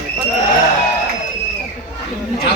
आप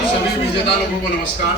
सभी विजेता लोगों को नमस्कार।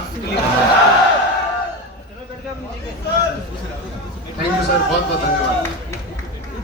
थैंक यू सर, बहुत बहुत धन्यवाद।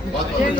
बहुत बहुत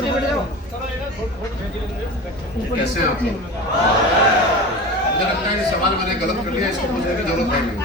कैसे हैं आप लोग? मुझे लगता है कि सवाल मैंने गलत कर लिया, इसको पूछने की जरूरत है नहीं।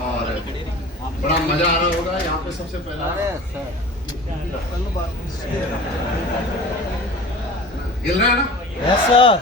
और बड़ा मजा आ रहा होगा यहाँ पे। सबसे पहला हिल रहा है ना? Yes sir.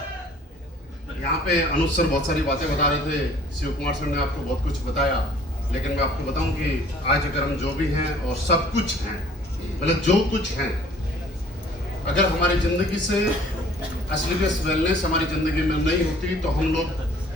यहाँ पे अनुज सर बहुत सारी बातें बता रहे थे, शिव कुमार सर ने आपको बहुत कुछ बताया, लेकिन मैं आपको बताऊं कि आज अगर हम जो भी हैं और सब कुछ हैं, मतलब जो कुछ हैं, अगर हमारी जिंदगी से एसलीपीएस वेलनेस हमारी जिंदगी में नहीं होती तो हम लोग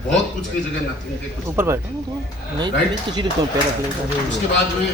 बहुत कुछ की जगह नथिंग के कुछ ऊपर बैठो नहीं राइट। तो चीज को पैर रख लेगा। उसके बाद में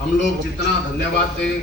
हम लोग जितना धन्यवाद दें,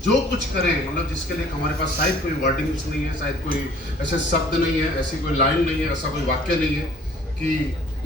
जो कुछ करें, मतलब जिसके लिए हमारे पास शायद कोई वर्डिंग्स नहीं है, शायद कोई ऐसे शब्द नहीं है, ऐसी कोई लाइन नहीं है, ऐसा कोई वाक्य नहीं है कि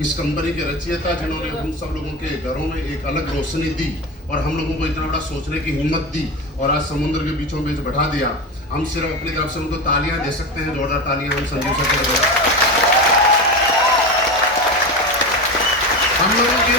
इस कंपनी के रचयिता जिन्होंने हम सब लोगों के घरों में एक अलग रोशनी दी और हम लोगों को इतना बड़ा सोचने की हिम्मत दी और आज समुद्र के बीचों बीच बैठा दिया, हम सिर्फ अपनी तरफ से उनको तालियां दे सकते हैं, जोरदार तालियां हम संजीव सर को दे। हम लोगों के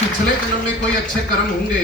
पिछले जन्म में कोई अच्छे कर्म होंगे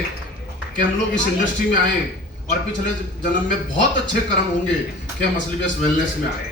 कि हम लोग इस इंडस्ट्री में आए, और पिछले जन्म में बहुत अच्छे कर्म होंगे कि हम एसलीपीएस वेलनेस में आए।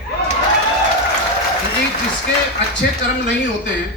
क्योंकि जिसके अच्छे कर्म नहीं होते हैं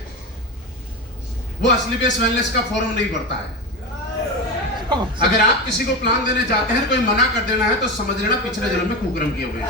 वो एसलीपीएस वेलनेस का फॉर्म नहीं भरता है। अगर आप किसी को प्लान देने जाते हैं, कोई मना कर देना है तो समझ लेना पिछले जन्म में कुकर्म किए हुए हैं।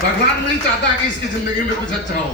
भगवान नहीं चाहता कि इसकी जिंदगी में कुछ अच्छा हो,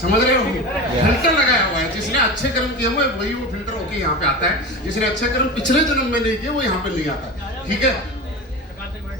समझ रहे हो? फिल्टर लगाया हुआ है, जिसने अच्छे कर्म किए हुए वही वो फिल्टर होके यहाँ पे आता है, जिसने अच्छे कर्म पिछले जन्म में नहीं किए वो यहाँ पे नहीं आता। ठीक है?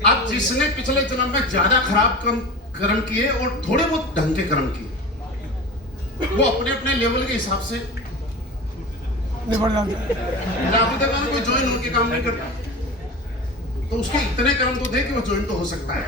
अब जिसने पिछले जन्म में ज्यादा खराब कर्म किए और थोड़े बहुत ढंग के कर्म किए, वो अपने अपने लेवल के हिसाब से कोई ज्वाइन होके काम नहीं करता, तो उसके इतने कर्म तो थे कि वो ज्वाइन तो हो सकता है,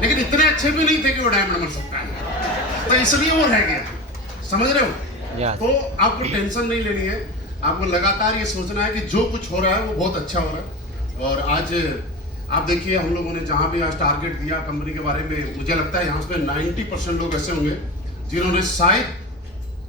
लेकिन इतने अच्छे भी नहीं थे कि वो डायमंड बन सकता है, तो इसलिए वो रह गया। समझ रहे हो? तो आपको टेंशन नहीं लेनी है, आपको लगातार ये सोचना है कि जो कुछ हो रहा है वो बहुत अच्छा हो रहा है। और आज आप देखिए, हम लोगों ने जहां भी आज टारगेट दिया कंपनी के बारे में, मुझे लगता है यहाँ पे 90% लोग ऐसे होंगे जिन्होंने शायद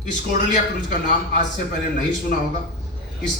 इस कोडलिया क्रूज का नाम आज से पहले नहीं सुना होगा। इस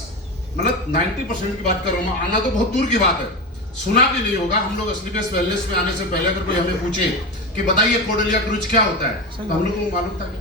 मतलब 90% की बात कर रहा हूँ, आना तो बहुत दूर की बात है, सुना भी नहीं होगा। हम लोग एसलीपीएस वेलनेस में आने से पहले अगर कोई हमें पूछे कि बताइए कोडलिया क्रूज क्या होता है, तो हम लोगों को मालूम था क्या?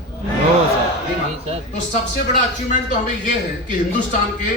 तो सबसे बड़ा अचीवमेंट तो हमें यह है कि हिंदुस्तान के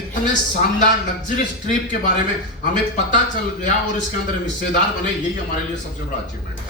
इतने शानदार लग्जरियस ट्रिप के बारे में हमें पता चल गया और इसके अंदर हम हिस्सेदार बने, यही हमारे लिए सबसे बड़ा अचीवमेंट है।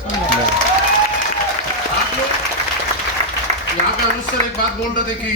आप लोग यहाँ पे अनुज सर एक बात बोल रहे थे कि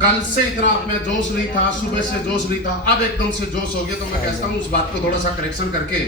कल से इतना आप में जोश नहीं था, सुबह से जोश नहीं था, अब एकदम से जोश हो गया। तो मैं कहता हूँ उस बात को थोड़ा सा करेक्शन करके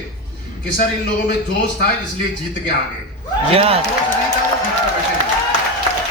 कि सर इन लोगों में जोश था इसलिए जीत के आ गए।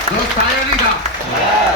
जोश था या नहीं था?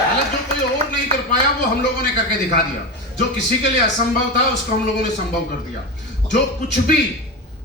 मतलब जो कोई और नहीं कर पाया वो हम लोगों ने करके दिखा दिया। जो किसी के लिए असंभव था उसको हम लोगों ने संभव कर दिया। जो कुछ भी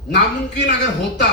नामुमकिन अगर होता,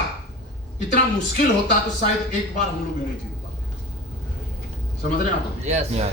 इतना मुश्किल होता, तो शायद एक बार हम लोग नहीं जीत पाते। समझ रहे हैं आप?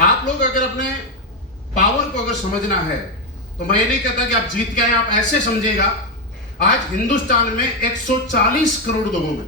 आप लोग अगर अपने पावर को अगर समझना है तो मैं ये नहीं कहता कि आप जीत के आए, आप ऐसे समझेगा आज हिंदुस्तान में 140 करोड़ लोगों में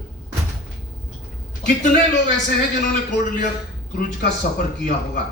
कितने लोग ऐसे हैं जिन्होंने कोडलिया क्रूज का सफर किया होगा?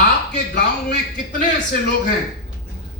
आपके गांव में कितने ऐसे लोग हैं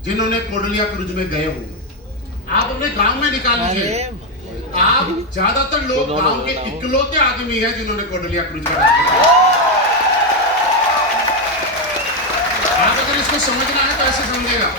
जिन्होंने कोडलिया क्रूज में गए होंगे? आप अपने गांव में निकाल लीजिए, आप ज्यादातर लोग गांव के इकलौते आदमी हैं जिन्होंने कोडलिया क्रूज का रास्ता किया। आप अगर इसको समझना है तो ऐसे समझेगा।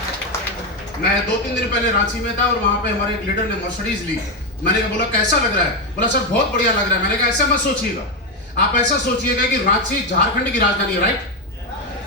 मैं 2-3 दिन पहले रांची में था और वहां पे हमारे एक लीडर ने मर्सिडीज ली। मैंने बोला कैसा लग रहा है? बोला सर बहुत बढ़िया लग रहा है। मैंने कहा ऐसा मत सोचिएगा, आप ऐसा सोचिएगा कि रांची झारखंड की राजधानी है, राइट?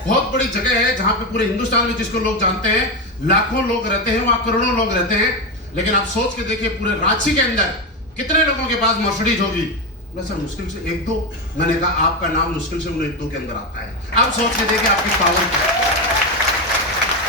बहुत बड़ी जगह है जहां पे पूरे हिंदुस्तान में जिसको लोग जानते हैं, लाखों लोग रहते हैं, वहां करोड़ों लोग रहते हैं। लेकिन आप सोच के देखिए पूरे रांची के अंदर कितने लोगों के पास मर्सिडीज होगी? बोला सर मुश्किल से 1-2। मैंने कहा आपका नाम मुश्किल से 1-2 के अंदर आता है। आप सोच के देखिए आपकी पावर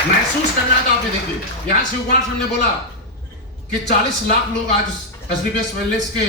महसूस करना है तो आप ये देखिए। यहाँ शिव कुमार सर ने बोला कि 40 लाख लोग आज एसलीपीएस वेलनेस के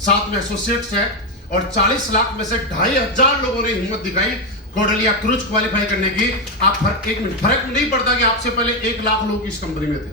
साथ में एसोसिएट्स हैं और 40 लाख में से 2500 लोगों ने हिम्मत दिखाई कोडलिया क्रूज क्वालिफाई करने की। आप एक मिनट, फर्क नहीं पड़ता कि आपसे पहले 1 लाख लोग इस कंपनी में थे।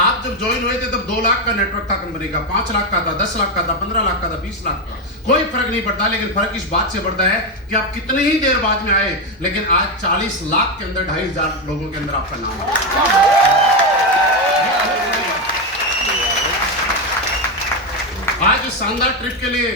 आप जब ज्वाइन हुए थे तब 2 लाख का नेटवर्क था कंपनी का, 5 लाख का था, 10 लाख का था, 15 लाख का था, 20 लाख का, कोई फर्क नहीं पड़ता। लेकिन फर्क इस बात से पड़ता है कि आप कितने ही देर बाद में आए, लेकिन आज 40 लाख के अंदर 2,500 लोगों के अंदर आपका नाम है। आज इस शानदार ट्रिप के लिए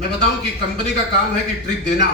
मैं बताऊं कि कंपनी का काम है कि ट्रिप देना,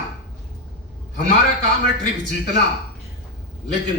हमारा काम है ट्रिप जीतना। लेकिन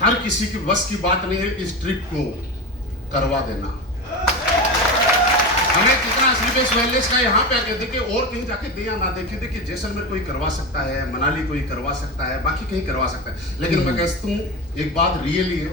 हर किसी की बस की बात नहीं है इस ट्रिप को करवा देना। हमें जितना स्लीपेज वेलनेस का यहाँ पे आके देखे और कहीं जाके दिया ना देखे, देखिए जैसलमेर कोई करवा सकता है, मनाली कोई करवा सकता है, बाकी कहीं करवा सकता है। लेकिन मैं कहता हूँ एक बात रियली है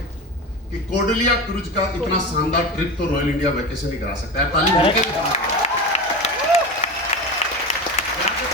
कि कोडलिया क्रूज का इतना शानदार ट्रिप तो रॉयल इंडिया वैकेशन ही करा सकता है। ताली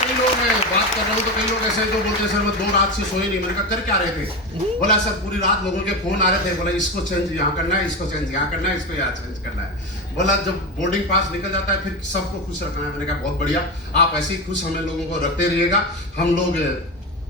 कई लोग मैं बात कर रहा हूँ तो कई लोग ऐसे तो बोलते हैं सर मैं 2 रात से सोए नहीं। मैंने कहा कर क्या रहे थे? बोला सर पूरी रात लोगों के फोन आ रहे थे, बोला इसको चेंज यहाँ करना है, इसको चेंज यहाँ करना है, इसको यहाँ चेंज करना है। बोला जब बोर्डिंग पास निकल जाता है फिर सबको खुश रखना है। मैंने कहा बहुत बढ़िया, आप ऐसे ही खुश हमें लोगों को रखते रहिएगा। हम लोग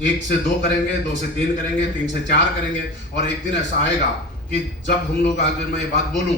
1 से 2 करेंगे, 2 से 3 करेंगे, 3 से 4 करेंगे, और एक दिन ऐसा आएगा कि जब हम लोग अगर मैं ये बात बोलूं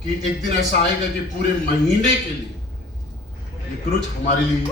कि एक दिन ऐसा आएगा कि पूरे महीने के लिए ये क्रूज हमारे लिए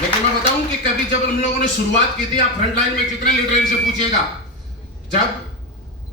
लेकिन मैं बताऊं कि कभी जब हम लोगों ने शुरुआत की थी, आप फ्रंट लाइन में कितने लीडर से पूछिएगा, जब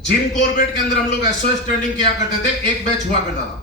जिम कॉर्बेट के अंदर हम लोग एसओएस ट्रेनिंग किया करते थे, एक बैच हुआ करता था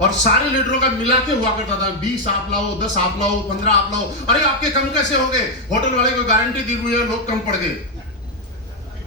और सारे लीडरों का मिला के हुआ करता था। 20 आप लाओ, 10 आप लाओ, 15 आप लाओ। अरे आपके कम कैसे हो गए? होटल वाले को गारंटी दी हुई है, लोग कम पड़ गए।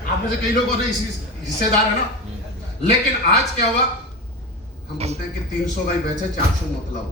आप में से कई लोगों ने हिस्सेदार है ना। लेकिन आज क्या हुआ, हम बोलते हैं कि 300 का ही बैच है, 400 मत लाओ।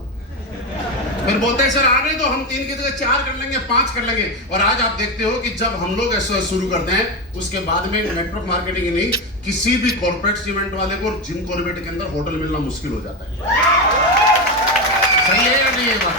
फिर बोलते हैं सर आने तो हम 3 की जगह 4 कर लेंगे, 5 कर लेंगे। और आज आप देखते हो कि जब हम लोग एसओएस शुरू करते हैं उसके बाद में नेटवर्क मार्केटिंग ही नहीं, किसी भी कॉर्पोरेट इवेंट वाले को जिम कॉर्बेट के अंदर होटल मिलना मुश्किल हो जाता है। सही है या नहीं ये बात?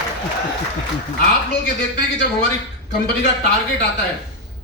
आप लोग ये देखते हैं कि जब हमारी कंपनी का टारगेट आता है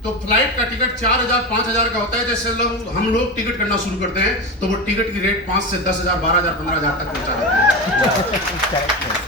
तो फ्लाइट का टिकट 4,000 5,000 का होता है। जैसे हम लोग टिकट करना शुरू करते हैं तो वो टिकट की रेट 5 से 10,000 12,000 15,000 तक पहुंचा देते हैं।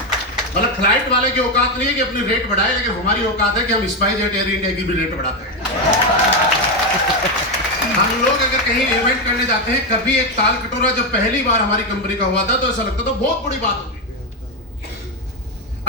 मतलब फ्लाइट वाले की औकात नहीं है कि अपनी रेट बढ़ाए, लेकिन हमारी औकात है कि हम स्पाइसजेट एयर इंडिया की भी रेट बढ़ाते हैं। हम लोग अगर कहीं इवेंट करने जाते हैं, कभी एक ताल कटोरा जब पहली बार हमारी कंपनी का हुआ था तो ऐसा लगता था बहुत बड़ी बात होगी।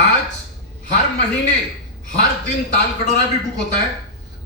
आज हर महीने हर दिन ताल कटोरा भी बुक होता है,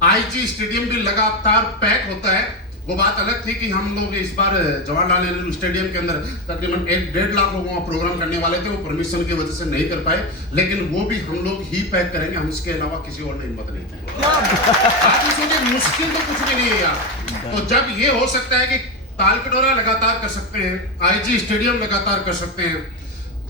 आईजी स्टेडियम भी लगातार पैक होता है। वो बात अलग थी कि हम लोग इस बार जवाहरलाल नेहरू स्टेडियम के अंदर तकरीबन 1-1.5 लाख लोगों का प्रोग्राम करने वाले थे, वो परमिशन की वजह से नहीं कर पाए, लेकिन वो भी हम लोग ही पैक करेंगे, हम इसके अलावा किसी और ने हिम्मत नहीं की। आप सोचिए मुश्किल तो कुछ भी नहीं है यार। तो जब ये हो सकता है कि ताल कटोरा लगातार कर सकते हैं, आईजी स्टेडियम लगातार कर सकते हैं,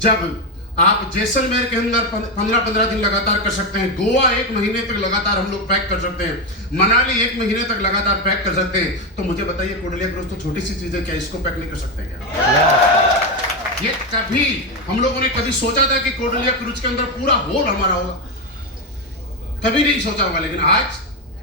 जब आप जैसलमेर के अंदर 15-15 दिन लगातार कर सकते हैं, गोवा 1 महीने तक लगातार हम लोग पैक कर सकते हैं, मनाली 1 महीने तक लगातार पैक कर सकते हैं, तो मुझे बताइए कोडलिया क्रूज तो छोटी सी चीज है, क्या इसको पैक नहीं कर सकते क्या? ये कभी हम लोगों ने कभी सोचा था कि कोडलिया क्रूज के अंदर पूरा हॉल हमारा होगा? कभी नहीं सोचा होगा। लेकिन आज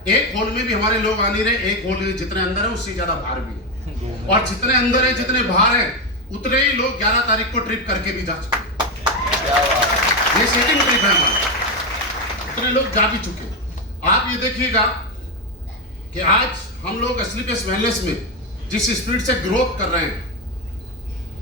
एक हॉल में भी हमारे लोग आ नहीं रहे, एक हॉल में जितने अंदर है उससे ज्यादा बाहर भी है, और जितने अंदर है जितने बाहर है उतने ही लोग 11 तारीख को ट्रिप करके भी जा चुके। ये सेकंड ट्रिप है हमारा, इतने लोग जा भी चुके। आप ये देखिएगा कि आज हम लोग स्लीपेज वेलनेस में जिस स्पीड से ग्रोथ कर रहे हैं,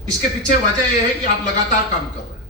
इसके पीछे वजह यह है कि आप लगातार काम कर रहे हैं,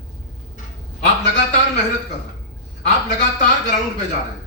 आप लगातार मेहनत कर रहे हैं, आप लगातार ग्राउंड पे जा रहे हैं,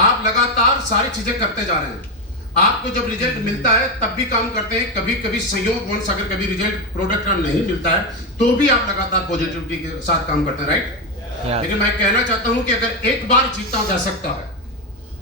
आप लगातार सारी चीजें करते जा रहे हैं। आपको जब रिजल्ट मिलता है तब भी काम करते हैं, कभी कभी संयोगवश अगर कभी रिजल्ट प्रोडक्ट का नहीं मिलता है तो भी आप लगातार पॉजिटिविटी के साथ काम करते हैं, राइट? लेकिन मैं कहना चाहता हूं कि अगर एक बार जीता जा सकता है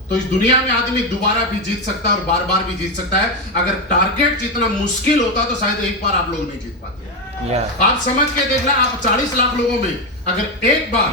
तो इस दुनिया में आदमी दोबारा भी जीत सकता है और बार बार भी जीत सकता है। अगर टारगेट जीतना मुश्किल होता तो शायद एक बार आप लोग नहीं जीत पाते। आप समझ के देखना, आप 40 लाख लोगों में अगर एक बार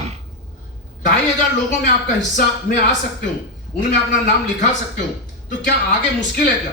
2,500 लोगों में आपका हिस्सा में आ सकते हो, उनमें अपना नाम लिखा सकते हो, तो क्या आगे मुश्किल है क्या?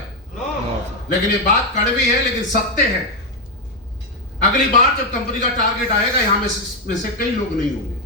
लेकिन ये बात कड़वी है लेकिन सत्य है। अगली बार जब कंपनी का टारगेट आएगा, यहां में से कई लोग नहीं होंगे।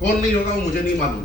कौन नहीं होगा वो मुझे नहीं मालूम।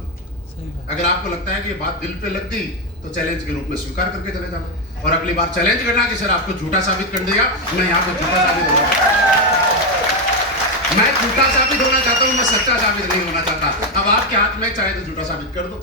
अगर आपको लगता है कि ये बात दिल पे लग गई तो चैलेंज के रूप में स्वीकार करके चले जाना, और अगली बार चैलेंज करना कि सर आपको झूठा साबित कर दिया, मैं यहां पे झूठा साबित हो गया। मैं झूठा साबित होना चाहता हूं, मैं सच्चा साबित नहीं होना चाहता। अब आपके हाथ में चाहे तो झूठा साबित कर दो,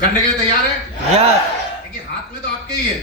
करने के लिए तैयार है? देखिए हाथ में तो आपके ही है।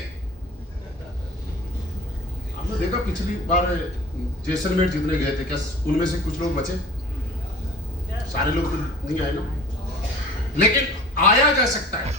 आपने देखा पिछली बार जैसलमेर जितने गए थे, क्या उनमें से कुछ लोग बचे? सारे लोग तो नहीं आए ना, लेकिन आया जा सकता है।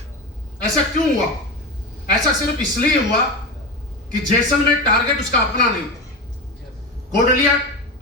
ऐसा क्यों हुआ? ऐसा सिर्फ इसलिए हुआ कि जैसलमेर टारगेट उसका अपना नहीं था। कोडलिया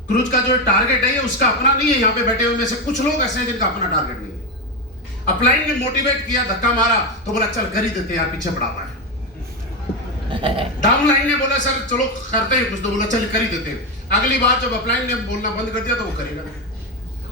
क्रूज का जो टारगेट है ये उसका अपना नहीं है। यहाँ पे बैठे हुए में से कुछ लोग ऐसे हैं जिनका अपना टारगेट नहीं है। अपलाइन ने मोटिवेट किया, धक्का मारा तो बोला चल कर ही देते यार, पीछे पड़ा है। डाउनलाइन ने बोला सर चलो करते हैं कुछ, तो बोला चल कर ही देते हैं। अगली बार जब अपलाइन ने बोलना बंद कर दिया तो वो करेगा नहीं।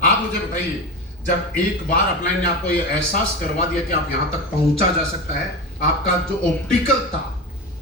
आप मुझे बताइए, जब एक बार अपलाइन ने आपको ये एहसास करवा दिया कि आप यहां तक पहुंचा जा सकता है, आपका जो ऑप्टिकल था,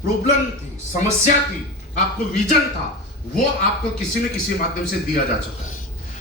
प्रॉब्लम थी, समस्या थी, आपको विजन था, वो आपको किसी न किसी माध्यम से दिया जा चुका है।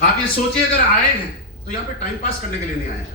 आप ये सोचिए अगर आए हैं तो यहाँ पे टाइम पास करने के लिए नहीं आए,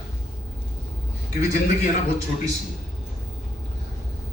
क्योंकि जिंदगी है ना बहुत छोटी सी है।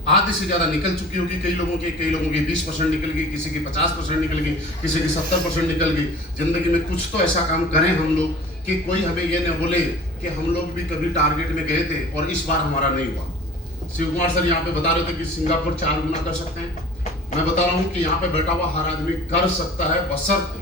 आधे से ज्यादा निकल चुकी होगी कई लोगों की 20% निकल गई, किसी की 50% निकल गई, किसी की 70% निकल गई। जिंदगी में कुछ तो ऐसा काम करें हम लोग कि कोई हमें ये न बोले कि हम लोग भी कभी टारगेट में गए थे और इस बार हमारा नहीं हुआ। शिव कुमार सर यहाँ पे बता रहे थे कि सिंगापुर 4 गुना कर सकते हैं। मैं बता रहा हूँ कि यहाँ पे बैठा हुआ हर आदमी कर सकता है, बशर्ते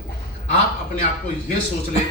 आप अपने आप को ये सोच लें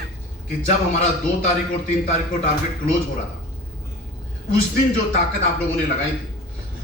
कि जब हमारा 2 तारीख और 3 तारीख को टारगेट क्लोज हो रहा था, उस दिन जो ताकत आप लोगों ने लगाई थी,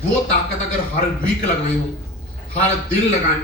वो ताकत अगर हर वीक लगाए हो, हर दिन लगाएं,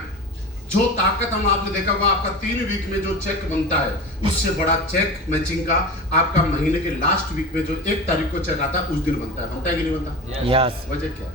जो ताकत हम आपने देखा होगा आपका 3 वीक में जो चेक बनता है, उससे बड़ा चेक मैचिंग का आपका महीने के लास्ट वीक में जो 1 तारीख को चेक आता है उस दिन बनता है कि नहीं बनता? यस। वजह क्या है?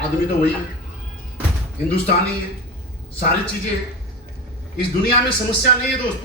आदमी तो वही है, हिंदुस्तानी है, सारी चीजें हैं। इस दुनिया में समस्या नहीं है दोस्त।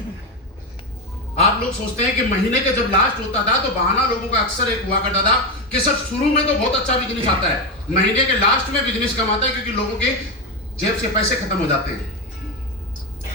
आप लोग सोचते हैं कि महीने के जब लास्ट होता था तो बहाना लोगों का अक्सर एक हुआ करता था कि सर शुरू में तो बहुत अच्छा बिजनेस आता है, महीने के लास्ट में बिजनेस कम आता है क्योंकि लोगों के जेब से पैसे खत्म हो जाते हैं।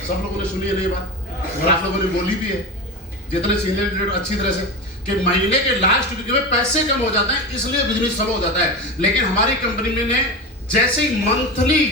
सब लोगों ने सुनी है ये बात और आप लोगों ने बोली भी है, जितने सीनियर लीडर अच्छी तरह से, कि महीने के लास्ट वीक में पैसे कम हो जाते हैं इसलिए बिजनेस स्लो हो जाता है। लेकिन हमारी कंपनी ने जैसे ही मंथली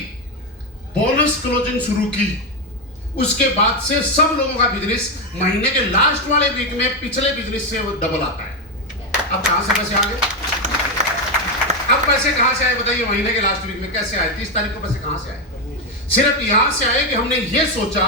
बोनस क्लोजिंग शुरू की, उसके बाद से सब लोगों का बिजनेस महीने के लास्ट वाले वीक में पिछले बिजनेस से डबल आता है। अब कहां से पैसे आ गए? अब पैसे कहां से आए बताइए? महीने के लास्ट वीक में कैसे आए? 30 तारीख को पैसे कहां से आए? सिर्फ यहां से आए कि हमने ये सोचा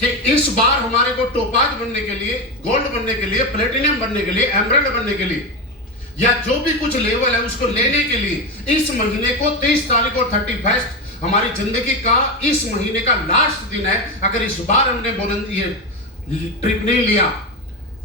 कि इस बार हमारे को टोपाज बनने के लिए, गोल्ड बनने के लिए, प्लेटिनियम बनने के लिए, एमराल्ड बनने के लिए, या जो भी कुछ लेवल है उसको लेने के लिए इस महीने को 30 तारीख और 31 हमारी जिंदगी का इस महीने का लास्ट दिन है। अगर इस बार हमने ये ट्रिप नहीं लिया,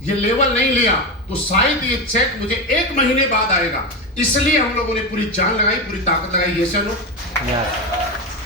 ये लेवल नहीं लिया, तो शायद ये चेक मुझे 1 महीने बाद आएगा। इसलिए हम लोगों ने पूरी जान लगाई, पूरी ताकत लगाई। ये चलो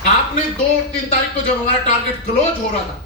आपने 2 और 3 तारीख को जब हमारा टारगेट क्लोज हो रहा था,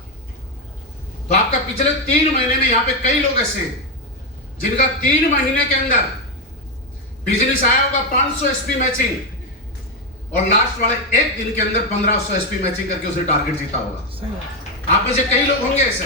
तो आपका पिछले 3 महीने में यहाँ पे कई लोग ऐसे हैं जिनका 3 महीने के अंदर बिजनेस आया होगा 500 एसपी मैचिंग, और लास्ट वाले 1 दिन के अंदर 1500 एसपी मैचिंग करके उसे टारगेट जीता होगा। आप में से कई लोग होंगे ऐसे।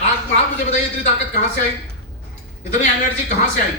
आप मुझे बताइए इतनी ताकत कहां से आई? इतनी एनर्जी कहां से आई?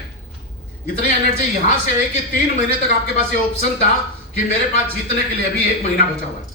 इतनी एनर्जी यहां से आई कि 3 महीने तक आपके पास ये ऑप्शन था कि मेरे पास जीतने के लिए अभी 1 महीना बचा हुआ है,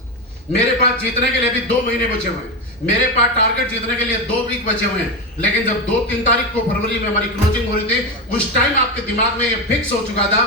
मेरे पास जीतने के लिए अभी 2 महीने बचे हुए हैं, मेरे पास टारगेट जीतने के लिए 2 वीक बचे हुए हैं। लेकिन जब 2-3 तारीख को फरवरी में हमारी क्लोजिंग हो रही थी, उस टाइम आपके दिमाग में ये फिक्स हो चुका था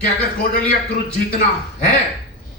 कि अगर कोडलिया क्रूज जीतना है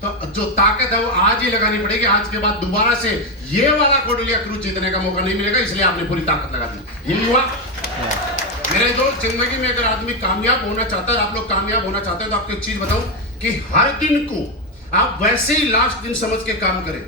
तो जो ताकत है वो आज ही लगानी पड़ेगी। आज के बाद दोबारा से ये वाला कोडलिया क्रूज जीतने का मौका नहीं मिलेगा, इसलिए आपने पूरी ताकत लगा दी। यही हुआ मेरे दोस्त। जिंदगी में अगर आदमी कामयाब होना चाहता है, आप लोग कामयाब होना चाहते हैं, तो आपको एक चीज बताऊं कि हर दिन को आप वैसे ही लास्ट दिन समझ के काम करें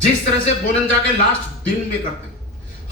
जिस तरह से बोलंजा के लास्ट दिन में करते हैं।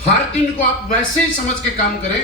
हर दिन को आप वैसे ही समझ के काम करें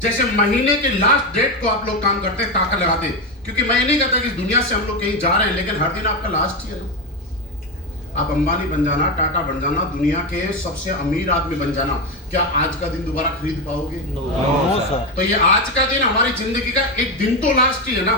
जैसे महीने के लास्ट डेट को आप लोग काम करते हैं, ताकत लगाते हैं। क्योंकि मैं नहीं कहता कि दुनिया से हम लोग कहीं जा रहे हैं, लेकिन हर दिन आपका लास्ट ही है ना। आप अंबानी बन जाना, टाटा बन जाना, दुनिया के सबसे अमीर आदमी बन जाना, क्या आज का दिन दोबारा खरीद पाओगे? No sir. तो ये आज का दिन हमारी जिंदगी का एक दिन तो लास्ट ही है ना।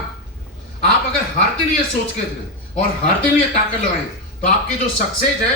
आप अगर हर दिन ये सोच के चलें और हर दिन ये ताकत लगाएं, तो आपकी जो सक्सेस है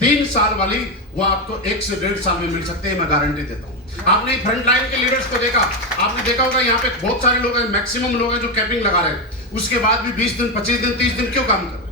3 साल वाली, वो आपको 1 से 1.5 साल में मिल सकते हैं, मैं गारंटी देता हूं। आपने फ्रंट लाइन के लीडर्स को देखा, आपने देखा होगा यहाँ पे बहुत सारे लोग हैं, मैक्सिमम लोग हैं जो कैपिंग लगा रहे हैं, उसके बाद भी 20 दिन, 25 दिन, 30 दिन क्यों काम कर रहे हैं?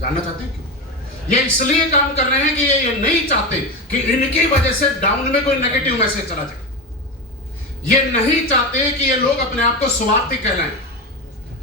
जानना चाहते हैं क्यों? ये इसलिए काम कर रहे हैं कि ये नहीं चाहते कि इनकी वजह से डाउन में कोई नेगेटिव मैसेज चला जाए। ये नहीं चाहते कि ये लोग अपने आप को स्वार्थी कहलाएं।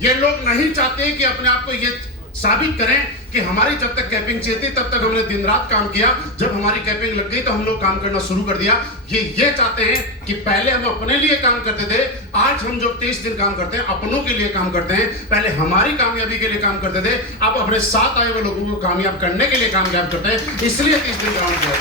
ये लोग नहीं चाहते कि अपने आप को ये साबित करें कि हमारी जब तक कैपिंग चाहिए थी तब तक हमने दिन रात काम किया, जब हमारी कैपिंग लग गई तो हम लोग काम करना शुरू कर दिया। ये चाहते हैं कि पहले हम अपने लिए काम करते थे, आज हम जो 30 दिन काम करते हैं अपनों के लिए काम करते हैं। पहले हमारी कामयाबी के लिए काम करते थे, अब अपने साथ आए हुए लोगों को कामयाब करने के लिए कामयाब करते हैं, इसलिए 30 दिन काम किया।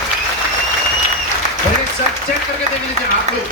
सब चेक करके देख लीजिए आप लोग,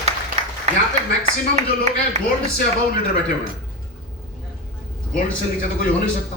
यहाँ पे मैक्सिमम जो लोग हैं गोल्ड से अबव लीडर बैठे हुए हैं। गोल्ड से नीचे तो कोई हो नहीं सकता,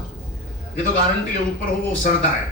ये तो गारंटी है, ऊपर हो वो सरदा है,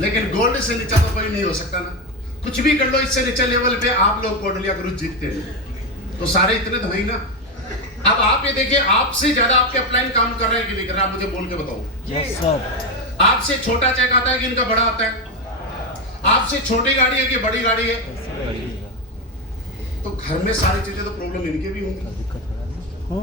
लेकिन गोल्ड से नीचे तो कोई नहीं हो सकता ना। कुछ भी कर लो, इससे नीचे लेवल पे आप लोग कोडलिया गुरु जीतते हैं तो सारे इतने तो ही ना। अब आप ये देखिए, आपसे ज्यादा आपके अपलाइन काम कर रहे हैं कि नहीं कर रहे, आप मुझे बोल के बताओ। Yes sir. आपसे छोटा चेक आता है कि इनका बड़ा आता है? आपसे छोटी गाड़ी है कि बड़ी गाड़ी है? तो घर में सारी चीजें तो प्रॉब्लम इनके भी होंगे,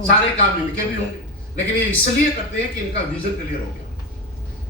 सारे काम इनके भी होंगे, लेकिन ये इसलिए करते हैं कि इनका विजन क्लियर हो गया।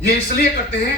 ये इसलिए करते हैं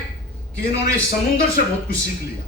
कि इन्होंने समुद्र से बहुत कुछ सीख लिया।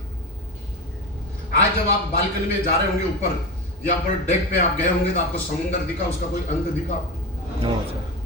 आज जब आप बालकनी में जा रहे होंगे ऊपर या पर डेक पे आप गए होंगे तो आपको समुद्र दिखा, उसका कोई अंत दिखा?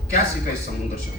क्या सीखा इस समुद्र से?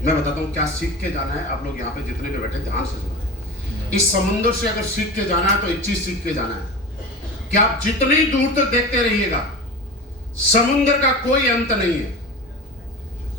मैं बताता हूँ क्या सीख के जाना है। आप लोग यहाँ पे जितने भी बैठे ध्यान से सुनो। इस समुद्र से अगर सीख के जाना है तो एक चीज सीख के जाना है कि आप जितनी दूर तक देखते रहिएगा समुद्र का कोई अंत नहीं है।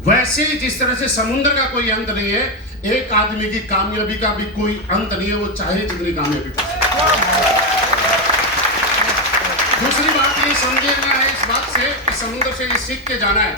वैसे ही जिस तरह से समुद्र का कोई अंत नहीं है, एक आदमी की कामयाबी का भी कोई अंत नहीं है, वो चाहे जितनी कामयाबी पाए। दूसरी बात ये समझना है इस बात से कि समुद्र से ये सीख के जाना है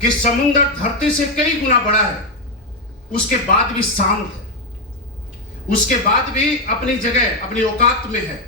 कि समुद्र धरती से कई गुना बड़ा है, उसके बाद भी शांत है, उसके बाद भी अपनी जगह अपनी औकात में है।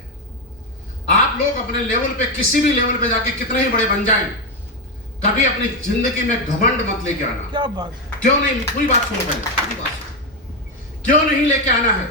आप लोग अपने लेवल पे किसी भी लेवल पे जाके कितने ही बड़े बन जाएं, कभी अपनी जिंदगी में घमंड मत लेके आना। क्या बात? क्यों नहीं? कोई बात सुनो पहले, क्यों नहीं लेके आना है?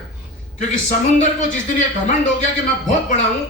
क्योंकि समुद्र को जिस दिन ये घमंड हो गया कि मैं बहुत बड़ा हूं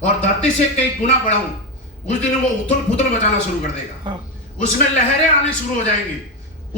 और धरती से कई गुना बड़ा हूं, उस दिन वो उथल पुथल मचाना शुरू कर देगा। हाँ। उसमें लहरें आने शुरू हो जाएंगी,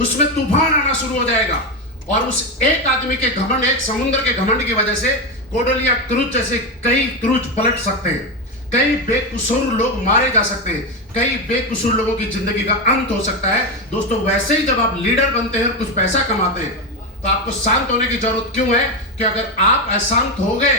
उसमें तूफान आना शुरू हो जाएगा, और उस एक आदमी के घमंड, एक समुद्र के घमंड की वजह से कोडलिया क्रूज जैसे कई क्रूज पलट सकते हैं, कई बेकसूर लोग मारे जा सकते हैं, कई बेकसूर लोगों की जिंदगी का अंत हो सकता है। दोस्तों, वैसे ही जब आप लीडर बनते हैं और कुछ पैसा कमाते हैं तो आपको शांत होने की जरूरत क्यों है? कि अगर आप अशांत हो गए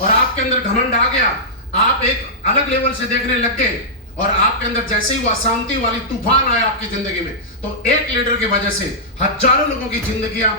और आपके अंदर घमंड आ गया, आप एक अलग लेवल से देखने लग गए और आपके अंदर जैसे ही वो अशांति वाली तूफान आया आपकी जिंदगी में, तो एक लीडर की वजह से हजारों लोगों की जिंदगियां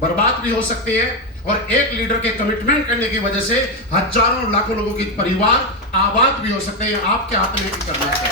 बर्बाद भी हो सकती है, और एक लीडर के कमिटमेंट करने की वजह से हजारों लाखों लोगों की परिवार आबाद भी हो सकते हैं। आपके हाथ में करना है।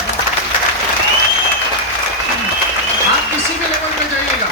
आप किसी भी लेवल पे जाइएगा,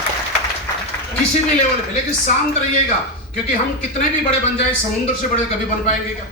किसी भी लेवल पे, लेकिन शांत रहिएगा, क्योंकि हम कितने भी बड़े बन जाए समुद्र से बड़े कभी बन पाएंगे क्या?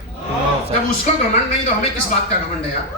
जब उसको घमंड नहीं तो हमें किस बात का घमंड है यार?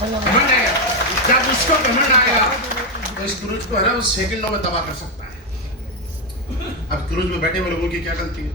घमंड है यार। जब उसको घमंड आएगा तो इस क्रूज को है ना वो सेकंडों में तबाह कर सकता है। अब क्रूज में बैठे हुए लोगों की क्या गलती है?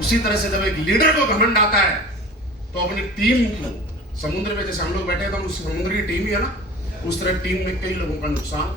उसी तरह से जब एक लीडर को घमंड आता है तो अपनी टीम को, समुद्र में जैसे हम लोग बैठे हैं तो हम उस समुद्र की टीम ही है ना, उस तरह टीम में कई लोगों का नुकसान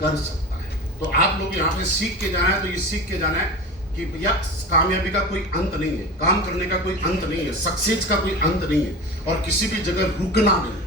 कर सकता है। तो आप लोग यहाँ पे सीख के जाना है, तो ये सीख के जाना है कि भैया कामयाबी का कोई अंत नहीं है, काम करने का कोई अंत नहीं है, सक्सेस का कोई अंत नहीं है, और किसी भी जगह रुकना नहीं।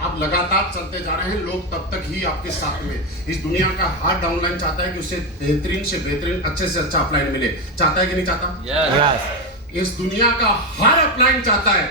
आप लगातार चलते जा रहे हैं, लोग तब तक ही आपके साथ में। इस दुनिया का हर डाउनलाइन चाहता है कि उसे बेहतरीन से बेहतरीन, अच्छे से अच्छा अपलाइन मिले। चाहता है कि नहीं चाहता? यस। इस दुनिया का हर अपलाइन चाहता है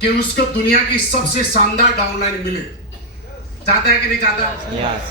कि उसको दुनिया की सबसे शानदार डाउनलाइन मिले। चाहता है कि नहीं चाहता? यस।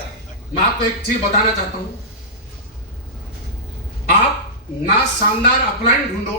मैं आपको एक चीज बताना चाहता हूं, आप ना शानदार अपलाइन ढूंढो,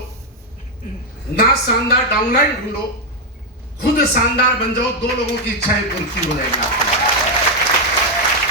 ना शानदार डाउनलाइन ढूंढो, खुद शानदार बन जाओ, दो लोगों की इच्छाएं पूरी हो जाएंगी।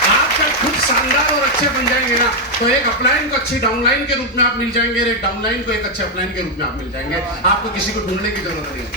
आप जब खुद शानदार और अच्छे बन जाएंगे ना, तो एक अपलाइन को अच्छी डाउनलाइन के रूप में आप मिल जाएंगे, और एक डाउनलाइन को एक अच्छे अपलाइन के रूप में आप मिल जाएंगे। आपको किसी को ढूंढने की जरूरत नहीं है।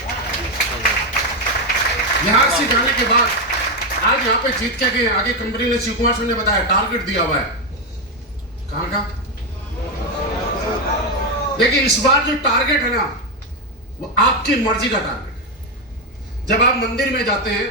यहां से जाने के बाद आज यहाँ पे जीत के गए, आगे कंपनी ने, शिव कुमार सिंह ने बताया, टारगेट दिया हुआ है। कहां का? देखिए, इस बार जो टारगेट है ना, वो आपकी मर्जी का टारगेट है। जब आप मंदिर में जाते हैं,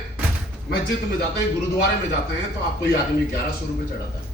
मस्जिद में जाते हैं, गुरुद्वारे में जाते हैं, तो आपको ये आदमी 1100 रुपए चढ़ाता है।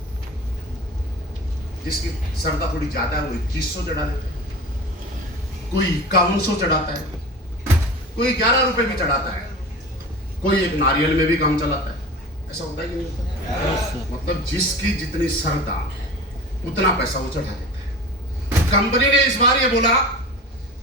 जिसकी श्रद्धा थोड़ी ज्यादा है वो 2100 चढ़ा लेता है, कोई 5100 चढ़ाता है, कोई 11 रुपए भी चढ़ाता है, कोई एक नारियल में भी काम चलाता है। ऐसा होता है कि नहीं होता? Yes, sir. मतलब जिसकी जितनी श्रद्धा उतना पैसा वो चढ़ा देता है। कंपनी ने इस बार ये बोला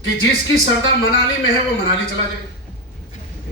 कि जिसकी श्रद्धा मनाली में है वो मनाली चला जाए,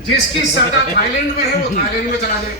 जिसकी श्रद्धा थाईलैंड में है वो थाईलैंड में चला जाए,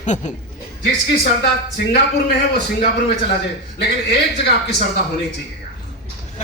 जिसकी श्रद्धा सिंगापुर में है वो सिंगापुर में चला जाए, लेकिन एक जगह आपकी श्रद्धा होनी चाहिए।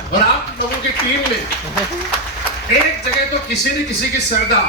और आप लोगों की टीम में एक जगह तो किसी न किसी की श्रद्धा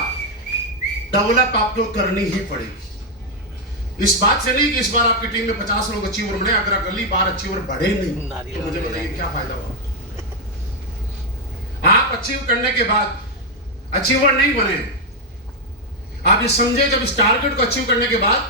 डेवलप आपको करनी ही पड़ेगी। इस बात से नहीं कि इस बार आपकी टीम में 50 लोग अचीवर बने, अगर अगली बार अचीवर बढ़े नहीं तो मुझे बताइए क्या फायदा होगा। आप अचीव करने के बाद अचीवर नहीं बने, आप ये समझे जब इस टारगेट को अचीव करने के बाद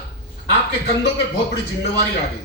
आपके कंधों पे बहुत बड़ी जिम्मेवारी आ गई।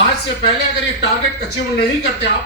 आज से पहले अगर ये टारगेट अचीव नहीं करते आप,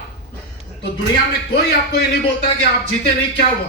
तो दुनिया में कोई आपको ये नहीं बोलता कि आप जीते नहीं, क्या हुआ?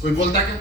कोई बोलता क्या?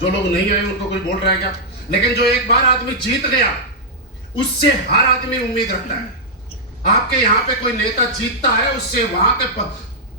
जो लोग नहीं आए उनको कोई बोल रहा है क्या? लेकिन जो एक बार आदमी जीत गया उससे हर आदमी उम्मीद रखता है। आपके यहाँ पे कोई नेता जीतता है, उससे वहां के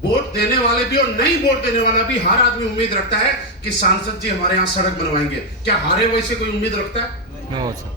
वोट देने वाले भी और नहीं वोट देने वाला भी हर आदमी उम्मीद रखता है कि सांसद जी हमारे यहाँ सड़क बनवाएंगे। क्या हारे वैसे कोई उम्मीद रखता है? No, sir.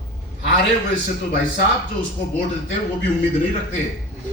हारे वैसे तो भाई साहब जो उसको वोट देते हैं वो भी उम्मीद नहीं रखते,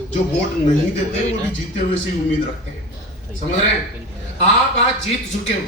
जो वोट नहीं देते वो भी जीते हुए से ही उम्मीद रखते हैं। समझ रहे हैं? आप आज जीत चुके हो,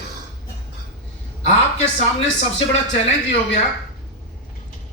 आपके सामने सबसे बड़ा चैलेंज ये हो गया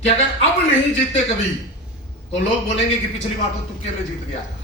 कि अगर अब नहीं जीतते कभी तो लोग बोलेंगे कि पिछली बार तो तुक्के में जीत गया था,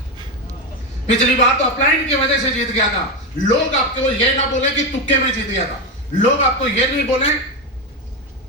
पिछली बार तो अपलाइन की वजह से जीत गया था। लोग आपको ये ना बोले कि तुक्के में जीत गया था, लोग आपको ये नहीं बोले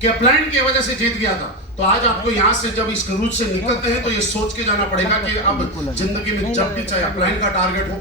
कि अपलाइन की वजह से जीत गया था। तो आज आपको यहां से जब इस रूट से निकलते हैं तो ये सोच के जाना पड़ेगा कि अब जिंदगी में जब भी चाहे अपलाइन का टारगेट हो,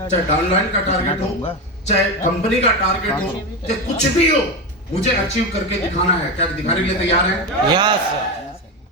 चाहे डाउनलाइन का टारगेट हो, चाहे कंपनी का टारगेट हो, चाहे कुछ भी हो, मुझे अचीव करके दिखाना है। क्या दिखाने के लिए तैयार है? Yes, sir.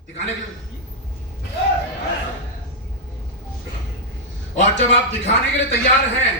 दिखाने के लिए। और जब आप दिखाने के लिए तैयार हैं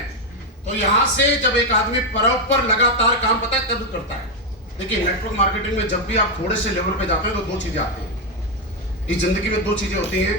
तो यहां से जब एक आदमी प्रॉपर लगातार काम पता है कब करता है। देखिए नेटवर्क मार्केटिंग में जब भी आप थोड़े से लेवल पे जाते हैं तो दो चीजें आती हैं इस जिंदगी में। दो चीजें होती हैं।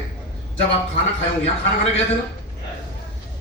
जब आप खाना खाए होंगे, यहाँ खाना खाने गए थे ना,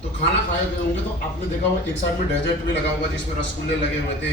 तो खाना खाए गए होंगे तो आपने देखा होगा एक साइड में डेजर्ट भी लगा हुआ जिसमें रसगुल्ले लगे हुए थे,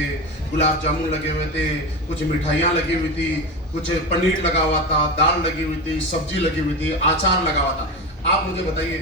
गुलाब जामुन लगे हुए थे, कुछ मिठाइयाँ लगी हुई थी, कुछ पनीर लगा हुआ था, दाल लगी हुई थी, सब्जी लगी हुई थी, अचार लगा हुआ था। आप मुझे बताइए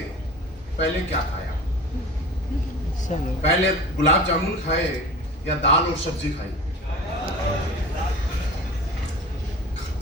पहले क्या खाया? पहले गुलाब जामुन खाए या दाल और सब्जी खाई?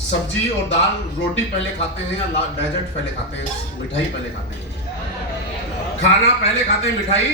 सब्जी और दाल रोटी पहले खाते हैं या डेजर्ट पहले खाते हैं, मिठाई पहले खाते हैं? खाना पहले खाते हैं, मिठाई।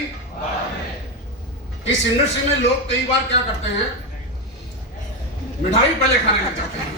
इस इंडस्ट्री में लोग कई बार क्या करते हैं, मिठाई पहले खाने लग जाते हैं।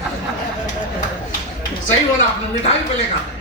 सही बोला आपने, मिठाई पहले खाते हैं।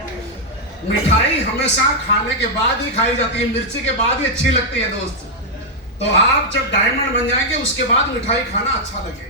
मिठाई हमेशा खाने के बाद ही खाई जाती है, मिर्ची के बाद ही अच्छी लगती है दोस्त। तो आप जब डायमंड बन जाएंगे उसके बाद मिठाई खाना अच्छा लगेगा,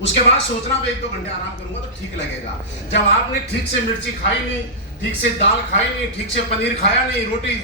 उसके बाद सोचना भी 1-2 घंटे आराम करूंगा तो ठीक लगेगा। जब आपने ठीक से मिर्ची खाई नहीं, ठीक से दाल खाई नहीं, ठीक से पनीर खाया नहीं, रोटी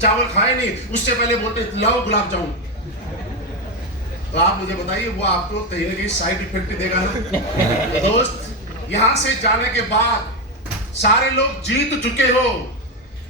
चावल खाए नहीं, उससे पहले बोलते लाओ गुलाब जामुन, तो आप मुझे बताइए वो आपको कहीं ना कहीं साइड इफेक्ट देगा ना। दोस्त यहां से जाने के बाद सारे लोग जीत चुके हो,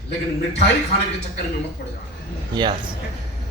लेकिन मिठाई खाने के चक्कर में मत पड़ जाओ। Yes.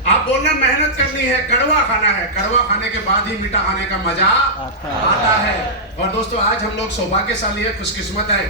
आप बोलना मेहनत करनी है, कड़वा खाना है, कड़वा खाने के बाद ही मीठा खाने का मजा आता है। और दोस्तों आज हम लोग सौभाग्यशाली है, खुशकिस्मत है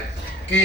कि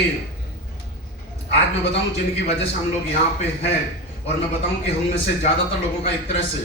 आज मैं बताऊं जिनकी वजह से हम लोग यहाँ पे हैं, और मैं बताऊं कि हम में से ज्यादातर लोगों का एक तरह से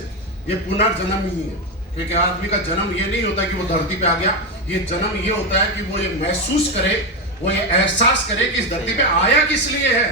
ये पुनर्जन्म ही है। क्योंकि आदमी का जन्म ये नहीं होता कि वो धरती पे आ गया, ये जन्म ये होता है कि वो ये महसूस करे, वो ये एहसास करे कि इस धरती पे आया किस लिए है।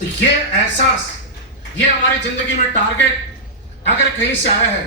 तो ये एहसास, ये हमारी जिंदगी में टारगेट अगर कहीं से आया है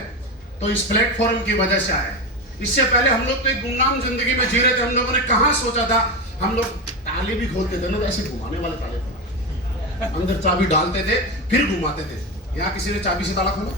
तो इस प्लेटफॉर्म की वजह से आया है। इससे पहले हम लोग तो एक गुमनाम जिंदगी में जी रहे थे। हम लोगों ने कहाँ सोचा था, हम लोग ताले भी खोलते थे ना, तो ऐसे घुमाने वाले ताले थे, अंदर चाबी डालते थे फिर घुमाते थे। यहाँ किसी ने चाबी से ताला खोला?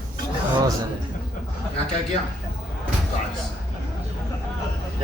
यहाँ क्या किया?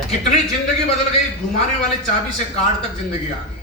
कितनी जिंदगी बदल गई, घुमाने वाली चाबी से कार्ड तक जिंदगी आ गई।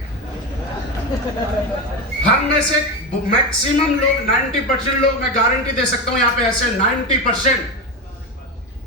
हम में से मैक्सिमम लोग 90% लोग, मैं गारंटी दे सकता हूं यहाँ पे ऐसे 90%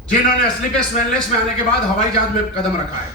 जिन्होंने स्लीपलेस वेलनेस में आने के बाद हवाई जहाज में कदम रखा है।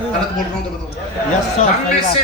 गलत बोल रहा हूं तो बताओ। Yes, sir. हम में से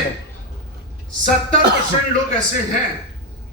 70% लोग ऐसे हैं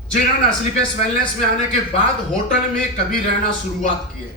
जिन्होंने स्लीपलेस वेलनेस में आने के बाद होटल में कभी रहना शुरुआत की है।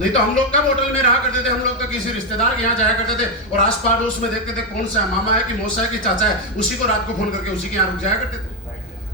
नहीं तो हम लोग कब होटल में रहा करते थे? हम लोग तो किसी रिश्तेदार के यहाँ जाया करते थे और आस पड़ोस में देखते थे कौन सा मामा है कि मौसा है कि चाचा है, उसी को रात को फोन करके उसी के यहाँ रुक जाया करते थे।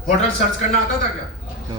होटल सर्च करना आता था क्या?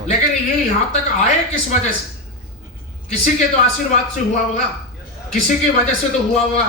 लेकिन ये यहाँ तक आए किस वजह से? किसी के तो आशीर्वाद से हुआ होगा, किसी की वजह से तो हुआ होगा,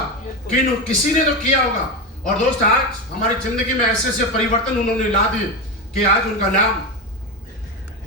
किसी ने तो किया होगा। और दोस्त, आज हमारी जिंदगी में ऐसे ऐसे परिवर्तन उन्होंने ला दिए कि आज उनका नाम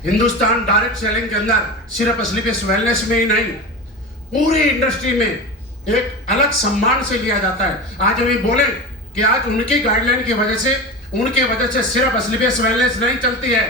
हिंदुस्तान डायरेक्ट सेलिंग के अंदर सिर्फ स्लीपलेस वेलनेस में ही नहीं, पूरी इंडस्ट्री में एक अलग सम्मान से लिया जाता है। आज हम ये बोले कि आज उनकी गाइडलाइन की वजह से, उनके वजह से सिर्फ स्लीपलेस वेलनेस नहीं चलती है।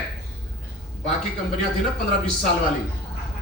बाकी कंपनियां थी ना 15-20 साल वाली,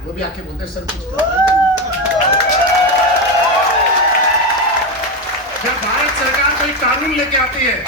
वो भी आके बोलते हैं सर कुछ जब भारत सरकार कोई कानून लेके आती है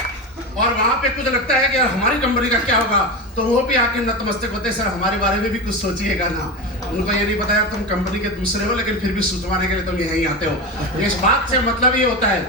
और वहां पे कुछ लगता है कि यार हमारी कंपनी का क्या होगा, तो वो भी आके नतमस्तक होते हैं, सर हमारे बारे में भी कुछ सोचिएगा ना। उनको ये नहीं पता यार तुम कंपनी के दूसरे हो, लेकिन फिर भी सुचवाने के लिए तुम यहीं आते हो। इस बात से मतलब ये होता है,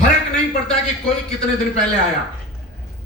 फर्क नहीं पड़ता कि कोई कितने दिन पहले आया,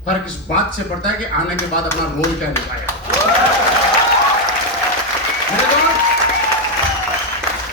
फर्क इस बात से पड़ता है कि आने के बाद अपना रोल क्या निभाया।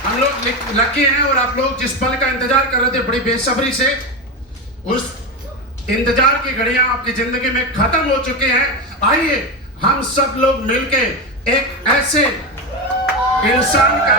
हम लोग लकी हैं और आप लोग जिस पल का इंतजार कर रहे थे बड़ी बेसब्री से, उस इंतजार की घड़ियां आपकी जिंदगी में खत्म हो चुकी हैं। आइए हम सब लोग मिलके एक ऐसे इंसान का